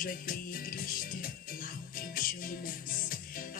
žadėjai grįžti, laukiau šilumos,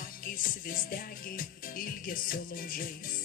akys vis degi ilgesio laužais,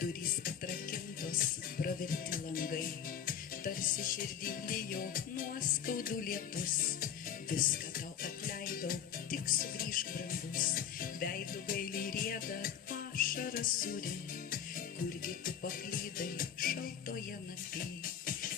durys atrakintos, praverti langai, tarsi širdį lijo nuoskaudų lietus, viską tau atleidau, tik sugrįžk brangus, veidų gailiai rieda, ašaras suri, kurgi tu paklydai šaltoje naktį,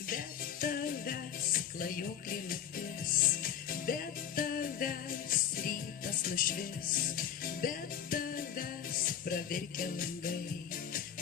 be tavęs klajoklė naktis, be tavęs rytas nušvis, be tavęs pravirkę langai,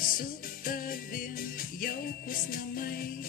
su tavim jaukus namai,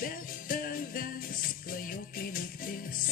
be tavęs klajoklė naktis,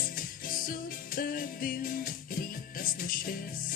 su tavim rytas nušvis,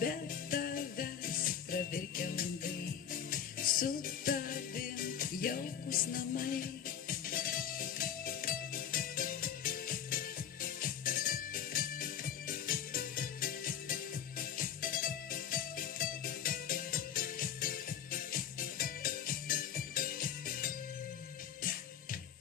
be tavęs pravirkę langai, su tavim jaukus namai.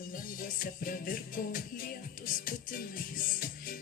Languose pravirko lietus putinais,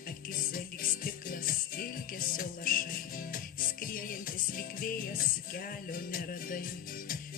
akise lyg stiklas, ilgesio lašai, skriejantis lyg vėjas, kelio neradai,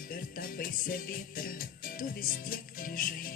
per tą baisę vėtrą tu vis tiek grįžai,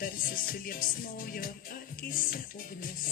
tarsi suliepsnojo akise ugnis,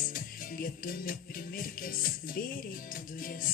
lietumi primirkęs vėrei tu duris,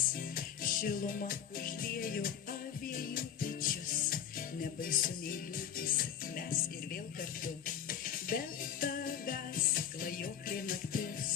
šiluma užliejo abiejų pečius, nebaisu nei liūtis, mes ir vėl kartu. Be tavęs klajoklė naktis,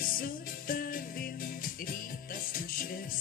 su tavim rytas nušvis,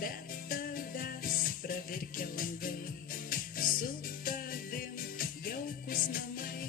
be tavęs pravirkę langai, su tavim jaukus namai,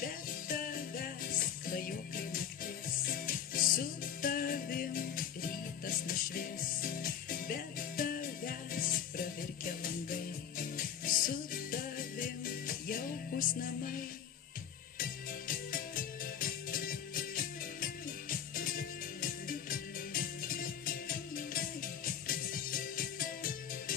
be tavęs klajoklė naktis, su tavim rytas nušvis, be tavęs pravirkę langai, su tavim jaukus namai.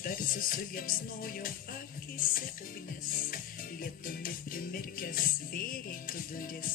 Tarsi suliepsnojo akise ugnis, lietumi primirkęs vėrei tu duris,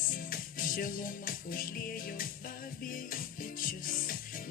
šiluma užliejo abiejų pečius,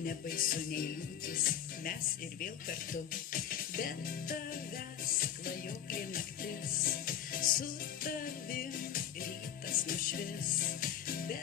nebaisu nei liūtis, mes ir vėl kartu. Be tavęs klajoklė naktis, su tavim rytas nušvis, be